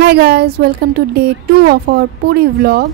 Hi guys, welcome to day 2 of our Puri vlog.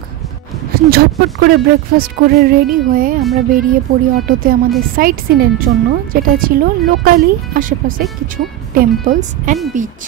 ঝটপট করে breakfast করে ready হয়ে আমরা বেরিয়ে পড়ি অটোতে আমাদের সাইট সিনের জন্য, যেটা ছিল লোকালি আশেপাশে কিছু টেম্পলস অ্যান্ড বিচ।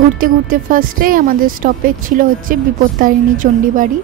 ঘুরতে ঘুরতে ফার্স্টে আমাদের স্টপেজ ছিল হচ্ছে বিপত্তারিণী চণ্ডীবাড়ি।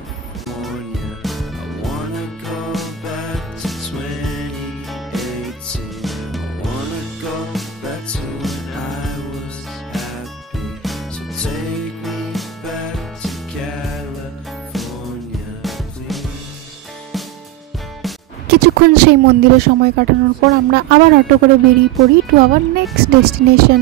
কিছুক্ষণ সেই মন্দিরে সময় কাটানোর পর আমরা আবার অটো করে বেরিয়ে পড়ি টু আওয়ার নেক্সট ডেস্টিনেশন।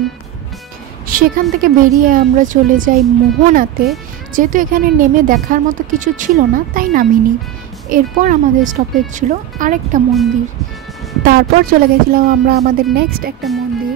সেখান থেকে বেরিয়ে আমরা চলে যাই মোহনাতে। যেহেতু এখানে নেমে দেখার মতো কিছু ছিল না, তাই নামিনি। এরপর আমাদের স্টপেজ ছিল আরেকটা মন্দির। তারপর চলে গেছিলাম আমরা আমাদের নেক্সট একটা মন্দির,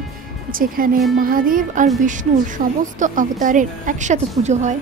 যেখানে মহাদেব আর বিষ্ণুর সমস্ত অবতারের একসাথে পুজো হয়।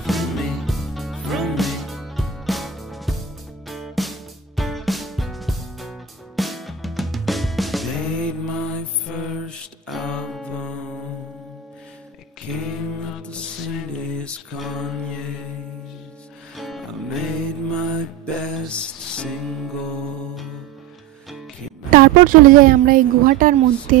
তারপর চলে যাই আমরা এই গুহাটার মধ্যে,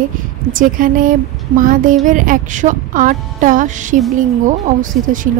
যেখানে মহাদেবের 108টা শিবলিঙ্গ অবস্থিত ছিল।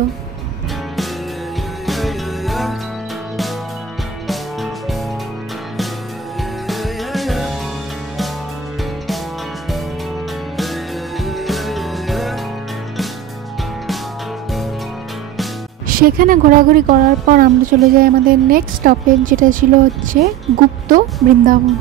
সেখানে ঘোরাঘুরি করার পর আমরা চলে যাই আমাদের নেক্সট স্টপেজ, যেটা ছিল হচ্ছে গুপ্ত বৃন্দাবন।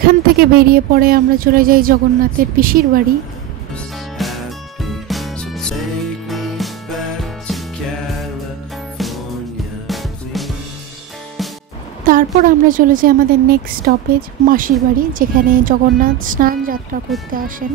এখান থেকে বেরিয়ে পড়ে আমরা চলে যাই জগন্নাথের পিসির বাড়ি। তারপর আমরা চলে যাই আমাদের নেক্সট স্টপেজ মাসির বাড়ি, যেখানে জগন্নাথ স্নান যাত্রা করতে আসেন।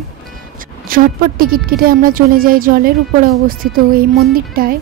ঝটপট টিকিট কেটে আমরা চলে যাই জলের উপরে অবস্থিত এই মন্দিরটায়।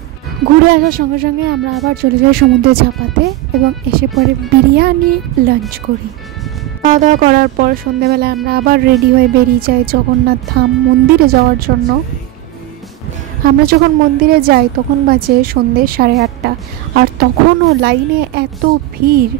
ঘুরে আসার সঙ্গে সঙ্গে আমরা আবার চলে যাই সমুদ্রে ঝাঁপাতে এবং এসে পরে বিরিয়ানি লাঞ্চ করি। খাওয়া দাওয়া করার পর সন্ধ্যেবেলা আমরা আবার রেডি হয়ে বেরিয়ে যাই জগন্নাথ ধাম মন্দিরে যাওয়ার জন্য। আমরা যখন মন্দিরে যাই তখন বাজে সন্ধ্যে 8:30, আর তখনও লাইনে এত ভিড়।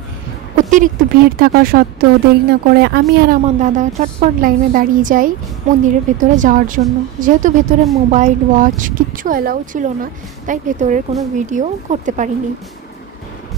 অতিরিক্ত ভিড় থাকা সত্ত্বেও দেরি না করে আমি আর আমার দাদা চটপট লাইনে দাঁড়িয়ে যাই মন্দিরের ভেতরে যাওয়ার জন্য। যেহেতু ভেতরে মোবাইল ওয়াচ কিচ্ছু অ্যালাউ ছিল না, তাই ভেতরের কোনো ভিডিও করতে পারিনি।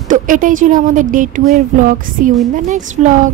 তো এটাই ছিল আমাদের ডে 2 এর blog. See you in the next blog.